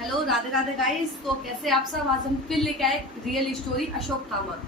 Hello, Radhe Radhe guys. तो कैसे आप सब? आज हम फिर लेके आए रियल स्टोरी अशोक थामा।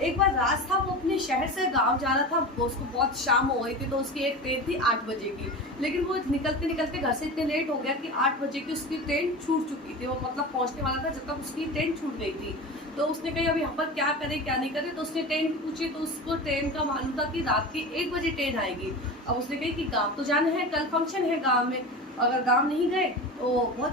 एक बार राज था, वो अपने शहर से गांव जा रहा था। वो उसको बहुत शाम हो गई थी, तो उसकी एक ट्रेन थी 8 बजे की। लेकिन वो निकलते निकलते घर से इतने लेट हो गया कि 8 बजे की उसकी ट्रेन छूट चुकी थी। वो मतलब पहुंचने वाला था जब तक उसकी ट्रेन छूट गई थी। तो उसने कही अब यहाँ पर क्या करे क्या नहीं करे। तो उसने ट्रेन पूछी, तो उसको ट्रेन का मालूम था कि रात की 1 बजे ट्रेन आएगी। अब उसने कही कि गाँव तो जाना है, कल फंक्शन है गाँव में, अगर गाँव नहीं गए तो बहुत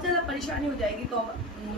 ज़्यादा परेशानी हो जाएगी। तो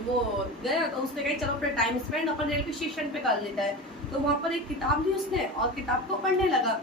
वो गया, तो उसने कहा चलो अपना टाइम स्पेंड अपन रेलवे स्टेशन पे कर लेता है। तो वहाँ पर एक किताब ली उसने और किताब को पढ़ने लगा।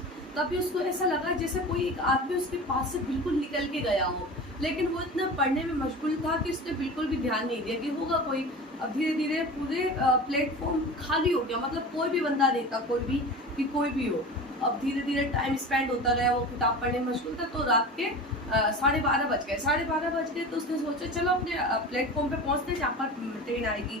तभी उसको ऐसा लगा जैसे कोई एक आदमी उसके पास से बिल्कुल निकल के गया हो। लेकिन वो इतना पढ़ने में मशगूल था कि उसने बिल्कुल भी ध्यान नहीं दिया कि होगा कोई। अब धीरे धीरे पूरे प्लेटफॉर्म खाली हो गया, मतलब कोई भी बंदा नहीं था, कोई भी कि कोई भी हो। अब धीरे धीरे टाइम स्पेंड होता गया, वो किताब पढ़ने में मशगूल था। तो रात के 12:30 बज गए। 12:30 बज गए तो उसने सोचा चलो अपने प्लेटफॉर्म पे पहुँचते जहाँ पर ट्रेन आएगी।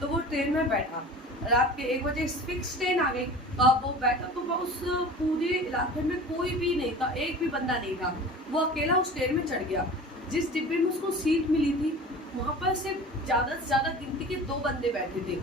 तो वो ट्रेन में बैठा। रात के 1 बजे फिक्स ट्रेन आ गई। अब वो बैठा तो वो उस पूरे इलाके में कोई भी नहीं था, एक भी बंदा नहीं था। वो अकेला उस ट्रेन में चढ़ गया। जिस डिब्बे में उसको सीट मिली थी वहाँ पर सिर्फ ज़्यादा से ज़्यादा गिनती के 2 बंदे बैठे थे।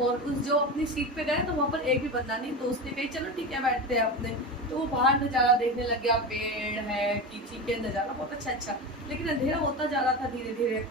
और उस जो अपनी सीट पे गए तो वहाँ पर एक भी बंदा नहीं। तो उसने कही चलो ठीक है बैठते हैं अपने। तो वो बाहर नज़ारा देखने लग गया, पेड़ है कि ठीक है, नज़ारा बहुत अच्छा। लेकिन अंधेरा होता जा रहा था धीरे धीरे।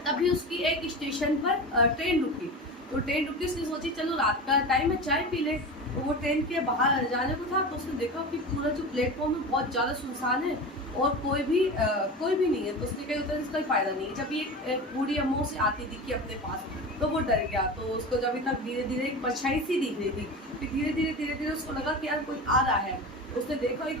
तभी उसकी एक स्टेशन पर ट्रेन रुकी। तो ट्रेन रुकी, उसने सोची चलो रात का टाइम है, चाय पी ले। तो वो ट्रेन के बाहर जाने को था तो उसने देखा कि पूरा जो प्लेटफॉर्म है बहुत ज़्यादा सुनसान है और कोई भी नहीं है। तो उसने कहा उधर इसका फ़ायदा नहीं है। जब ये एक बूढ़ी अम्मो से आती दिखी अपने पास तो वो डर गया। तो उसको जब इतना धीरे धीरे एक परछाई सी दिख रही थी, फिर धीरे धीरे उसको लगा कि यार कोई आ रहा है। उसने देखा एक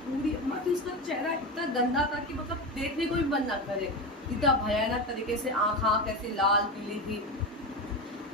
बूढ़ी अम्मा थी, उसका चेहरा इतना गंदा था कि मतलब देखने को भी मन ना करे। इतना भयानक तरीके से आँख ऐसी लाल पीली थी।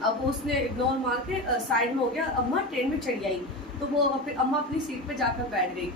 अब उसने इग्नोर मार के साइड में हो गया। अम्मा ट्रेन में चढ़ी आई। तो वो फिर अम्मा अपनी सीट पे जाकर बैठ गई।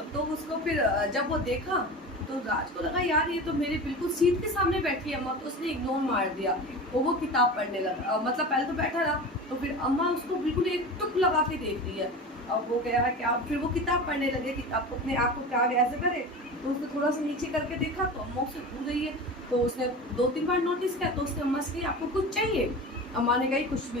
तो उसको फिर जब वो देखा तो राज को लगा यार ये तो मेरे बिल्कुल सीट के सामने बैठी है अम्मा। तो उसने इग्नोर मार दिया और वो किताब पढ़ने लगा। मतलब पहले तो बैठा रहा, तो फिर अम्मा उसको बिल्कुल एक टुक लगा के देख रही है। अब वो कह रहा है क्या, फिर वो किताब पढ़ने लगे। किताब को अपने आप को क्या ऐसे करे। तो उसने थोड़ा सा नीचे करके देखा तो अम्मा उससे भूल रही है। तो उसने 2-3 बार नोटिस किया। तो उसने अम्मा से कही आपको कुछ चाहिए? अम्मा ने कही कुछ भी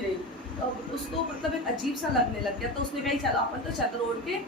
नहीं। तो उसको मतलब एक अजीब सा लगने लग गया। तो उसने कही चलो अपन तो चादर ओढ़ के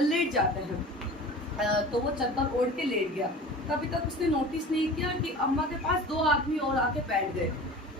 लेट जाते हैं। तो वो चादर ओढ़ के लेट गया। तभी तक उसने नोटिस नहीं किया कि अम्मा के पास 2 आदमी और आके बैठ गए।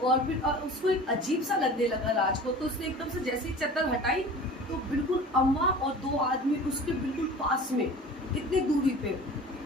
और फिर उसको एक अजीब सा लगने लगा राज को। तो उसने एकदम से जैसे ही चादर हटाई तो बिल्कुल अम्मा और 2 आदमी उसके बिल्कुल पास में, इतनी दूरी पे।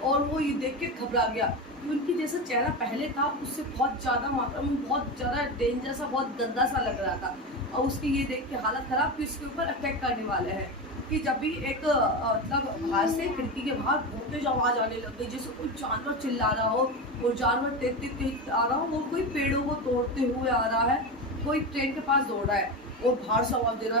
और वो ये देख के घबरा गया कि उनकी जैसा चेहरा पहले था उससे बहुत ज़्यादा मात्रा में बहुत ज़्यादा डेंजर सा, बहुत गंदा सा लग रहा था। और उसकी ये देख के हालत खराब कि उसके ऊपर अटैक करने वाले हैं। कि जब भी एक मतलब बाहर से खिड़की के बाहर बहुत तेज आवाज़ आने लग गई, जैसे कोई जानवर चिल्ला रहा हो और जानवर तेज आ रहा हो, और कोई पेड़ों को तोड़ते हुए आ रहा है, कोई ट्रेन के पास दौड़ रहा है और बाहर से आवाज़ दे रहा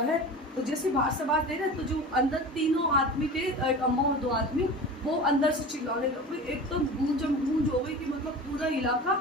है। तो जैसे बाहर से आवाज़ दे रहा है तो जो अंदर 3 आदमी थे, एक अम्मा और 2 आदमी, वो अंदर से चिल्लाने लग गए। एकदम गूंज हो गई कि मतलब पूरा इलाका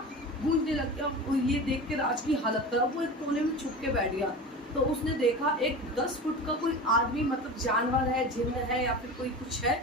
गूंजने लग गया। और ये देख के राज की हालत खराब, वो एक कोने में छुप के बैठ गया। तो उसने देखा एक 10 फुट का कोई आदमी, मतलब जानवर है, जिन्न है या फिर कोई कुछ है,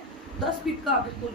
10 फीट का बिल्कुल,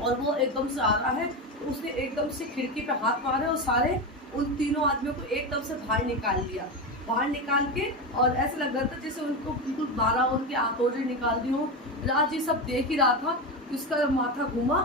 और वो एकदम से आ रहा है। तो उसने एकदम से खिड़की पे हाथ मारे और सारे उन 3 आदमियों को एकदम से बाहर निकाल लिया। बाहर निकाल के, और ऐसा लग रहा था जैसे उनको बिल्कुल 12 उनके आतोड़े निकाल दी हो। राज ये सब देख ही रहा था कि उसका माथा घूमा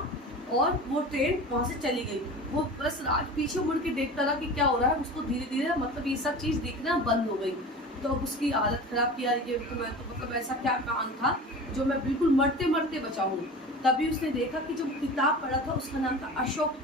और वो ट्रेन वहाँ से चली गई। वो बस राज पीछे मुड़ के देखता रहा कि क्या हो रहा है। उसको धीरे धीरे मतलब ये सब चीज़ दिखना बंद हो गई। तो अब उसकी हालत खराब किया। ये तो मैं तो मतलब ऐसा क्या काम था जो मैं बिल्कुल मरते मरते बचा हूँ। तभी उसने देखा कि जो किताब पढ़ा था उसका नाम था अशोक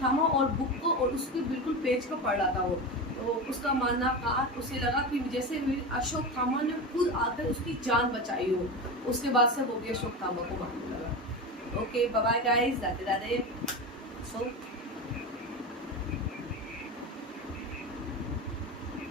थामा, और बुक को और उसके बिल्कुल पेज को पढ़ रहा था वो। तो उसका मानना था, उसे लगा कि जैसे अशोक थामा ने खुद आकर उसकी जान बचाई हो। उसके बाद से वो भी अशोक थामा को मानने लगा। Okay, bye bye guys, Radhe Radhe. सो